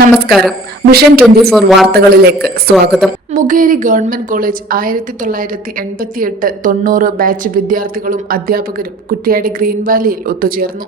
നമസ്കാരം. മിഷൻ 24 വാർത്തകളിലേക്ക് സ്വാഗതം. മുഖേരി ഗവൺമെന്റ് കോളേജ് 1988-90 ബാച്ച് വിദ്യാർത്ഥികളും അധ്യാപകരും കുറ്റ്യാടി ഗ്രീൻ വാലിയിൽ ഒത്തുചേർന്നു.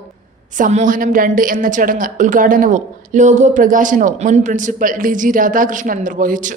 സമ്മോഹനം 2 എന്ന ചടങ്ങ് ഉദ്ഘാടനവും ലോഗോ പ്രകാശനവും മുൻ പ്രിൻസിപ്പൽ DG രാധാകൃഷ്ണൻ നിർവഹിച്ചു.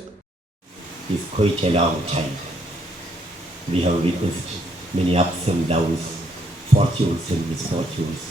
We have witnessed many ups and downs, fortunes and misfortunes,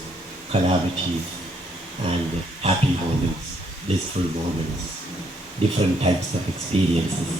calamities and happy moments, blissful moments, different types of experiences.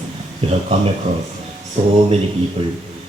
You have come across so many people,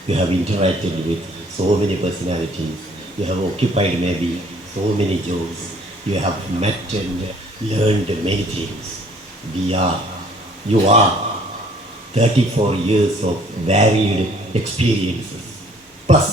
you have interacted with so many personalities, you have occupied maybe so many jobs, you have met and learned many things. You are 34 years of varied experiences, plus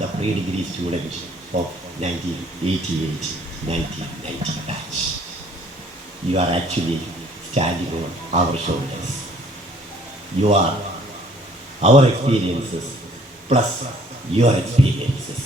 the pre-degree students of 1988-1990 batch. You are actually standing on our shoulders. You are our experiences plus your experiences.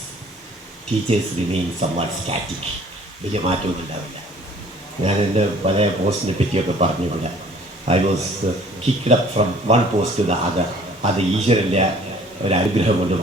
Teachers remain somewhat static. വലിയ മാറ്റമൊന്നും ഉണ്ടാവില്ല. ഞാൻ എൻ്റെ പഴയ പോസ്റ്റിനെ പറ്റിയൊക്കെ പറഞ്ഞില്ല. I was kicked up from one post to the other. അത് ഈശ്വരൻ്റെ ഒരു അനുഗ്രഹം കൊണ്ടും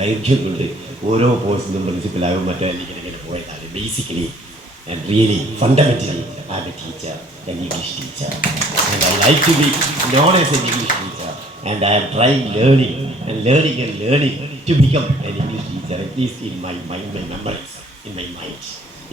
ദൈർഘ്യം കൊണ്ട് ഓരോ പോസ്റ്റിലും പ്രിൻസിപ്പലാകും മറ്റേ ഇങ്ങനെ പോയതാണ്. Basically and really fundamentally I'm a teacher, an English teacher, and I like to be known as an English teacher, and I am trying learning to become an English teacher, at least in my mind, my memories, in my mind,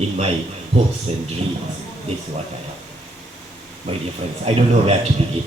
in my hopes and dreams. This is what I am. My dear friends, I don't know where to begin.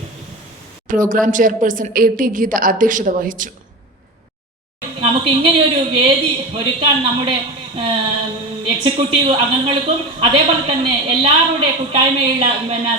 Programme chairperson AT Geetha അധ്യക്ഷത വഹിച്ചു. നമുക്ക് ഇങ്ങനെയൊരു വേദി ഒരുക്കാൻ നമ്മുടെ executive അംഗങ്ങൾക്കും അതേപോലെ തന്നെ എല്ലാവരുടെ കൂട്ടായ്മയുള്ള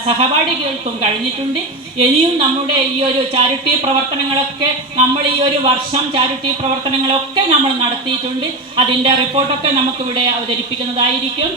സഹപാഠികൾക്കും കഴിഞ്ഞിട്ടുണ്ട്. ഇനിയും നമ്മുടെ ഈ ഒരു ചാരിറ്റി പ്രവർത്തനങ്ങളൊക്കെ നമ്മൾ ഈ ഒരു വർഷം ചാരിറ്റി പ്രവർത്തനങ്ങളൊക്കെ നമ്മൾ നടത്തിയിട്ടുണ്ട്. അതിൻ്റെ റിപ്പോർട്ടൊക്കെ നമുക്കിവിടെ അവതരിപ്പിക്കുന്നതായിരിക്കും.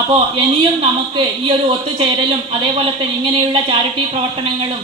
അപ്പോൾ ഇനിയും നമുക്ക് ഈ ഒരു ഒത്തുചേരലും അതേപോലെ തന്നെ ഇങ്ങനെയുള്ള ചാരിറ്റി പ്രവർത്തനങ്ങളും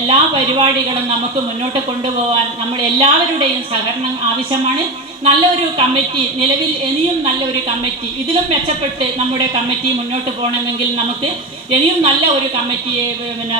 എല്ലാ പരിപാടികളും നമുക്ക് മുന്നോട്ട് കൊണ്ടുപോകാൻ നമ്മൾ എല്ലാവരുടെയും സഹകരണം ആവശ്യമാണ്. നല്ലൊരു കമ്മിറ്റി നിലവിൽ ഇനിയും നല്ലൊരു കമ്മിറ്റി ഇതിലും മെച്ചപ്പെട്ട് നമ്മുടെ കമ്മിറ്റി മുന്നോട്ട് പോകണമെങ്കിൽ നമുക്ക് ഇനിയും നല്ല ഒരു കമ്മിറ്റിയെ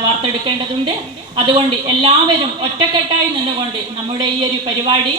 വാർത്തെടുക്കേണ്ടതുണ്ട്. അതുകൊണ്ട് എല്ലാവരും ഒറ്റക്കെട്ടായി നിന്നുകൊണ്ട് നമ്മുടെ ഈ ഒരു പരിപാടി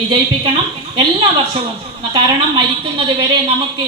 വിജയിപ്പിക്കണം എല്ലാ വർഷവും. കാരണം മരിക്കുന്നത് വരെ നമുക്ക്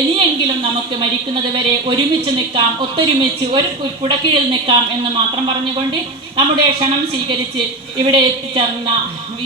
ഇനിയെങ്കിലും നമുക്ക് മരിക്കുന്നത് വരെ ഒരുമിച്ച് നിൽക്കാം, ഒത്തൊരുമിച്ച് ഒരു കുടക്കീഴിൽ നിൽക്കാം എന്ന് മാത്രം പറഞ്ഞുകൊണ്ട് നമ്മുടെ ക്ഷണം സ്വീകരിച്ച് ഇവിടെ എത്തിച്ചേർന്ന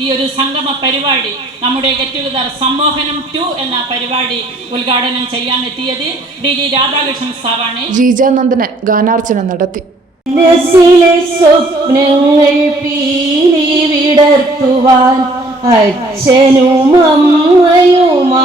ഈ ഒരു സംഗമ പരിപാടി നമ്മുടെ ഗെറ്റ് ടുഗദർ സമ്മോഹനം 2 എന്ന പരിപാടി ഉദ്ഘാടനം ചെയ്യാനെത്തിയത് DG രാധാകൃഷ്ണൻ സാറാണ്. ജീജ നന്ദനൻ ഗാനാർച്ചന നടത്തി. മനസ്സിലെ സ്വപ്നങ്ങൾ പീലി വിടർത്തുവാൻ അച്ഛനും അമ്മയുമായവരെ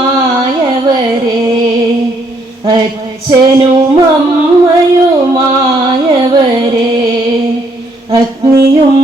അഗ്നിയും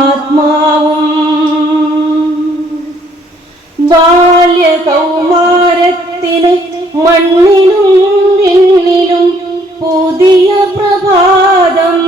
ആത്മാവും ബാല്യകൗമാരത്തിന് മണ്ണിലും വിണ്ണിലും പുതിയ പ്രഭാതം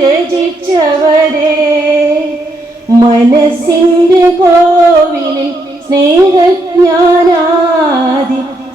രചിച്ചവരെ മനസ്സിന്റെ കോവിലിൽ സ്നേഹജ്ഞാനാദി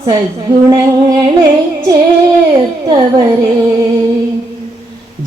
സദ്ഗുണങ്ങളെ ചേർത്തവരെ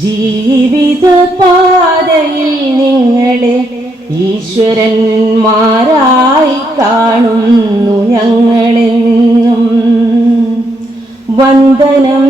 ജീവിത പാതയിൽ നിങ്ങളെ ഈശ്വരന്മാരായി കാണുന്നു ഞങ്ങളെന്നും. വന്ദനം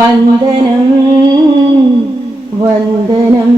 വന്ദനം വന്ദനം.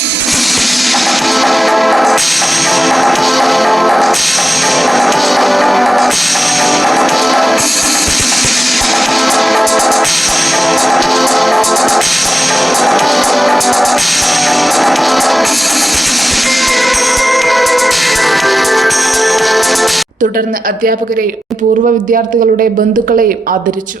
തുടർന്ന് അധ്യാപകരെയും പൂർവ്വ വിദ്യാർത്ഥികളുടെ ബന്ധുക്കളെയും ആദരിച്ചു.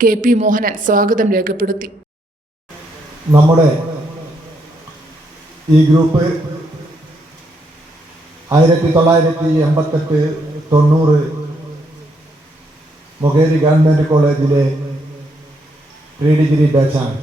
KP മോഹനൻ സ്വാഗതം രേഖപ്പെടുത്തി. നമ്മുടെ ഈ ഗ്രൂപ്പ് 1988-90 മുഖേരി ഗവൺമെൻറ് കോളേജിലെ പ്രീ ഡിഗ്രി ബാച്ചാണ്.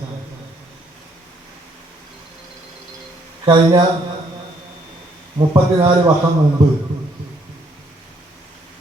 കഴിഞ്ഞ 34 വർഷം മുമ്പ്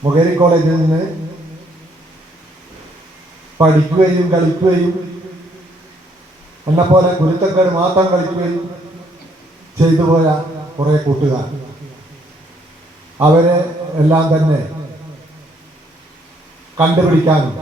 മൊകേരി കോളേജിൽ നിന്ന് പഠിക്കുകയും കളിക്കുകയും എന്നെപ്പോലെ കുരുത്തക്കേട് മാത്രം കളിക്കുകയും ചെയ്തു പോയ കുറേ കൂട്ടുകാർ, അവരെ എല്ലാം തന്നെ കണ്ടുപിടിക്കാനും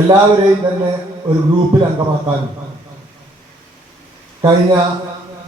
എല്ലാവരെയും തന്നെ ഒരു ഗ്രൂപ്പിൽ അംഗമാക്കാനും കഴിഞ്ഞ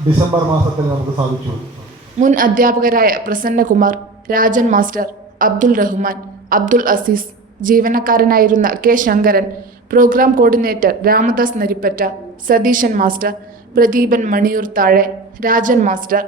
ഡിസംബർ മാസത്തിൽ നമുക്ക് സാധിച്ചു. മുൻ അധ്യാപകരായ പ്രസന്നകുമാർ, രാജൻ മാസ്റ്റർ, അബ്ദുൾ റഹ്മാൻ, അബ്ദുൾ അസീസ്, ജീവനക്കാരനായിരുന്ന K Sankaran, programme coordinator Ramadas Narippatta, Satheesan master, Pradeepan Maniyur താഴെ, Rajan master,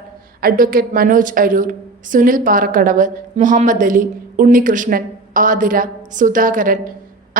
advocate Manoj Aroor, Sunil Parakkadavu, Muhammad Ali, Unnikrishnan, Athira, Sudhakaran,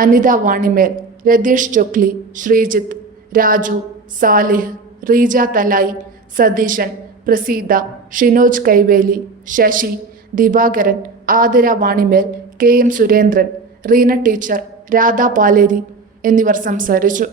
Anitha Vanimel, Ratheesh Chokli, Sreejith, Raju, Salih, Reeja Thalayi, Satheesan, Praseetha, Shinoj Kaiveli, Sasi, Divakaran, Athira Vanimel, K M Surendran, Reena teacher, Radha Paleri എന്നിവർ സംസാരിച്ചു.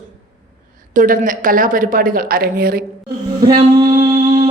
തുടർന്ന് കലാപരിപാടികൾ അരങ്ങേറി. ബ്രഹ്മ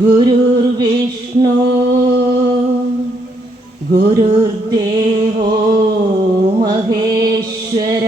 ഗുരുർവിഷ്ണു ഗുരുദേവോ മഹേശ്വര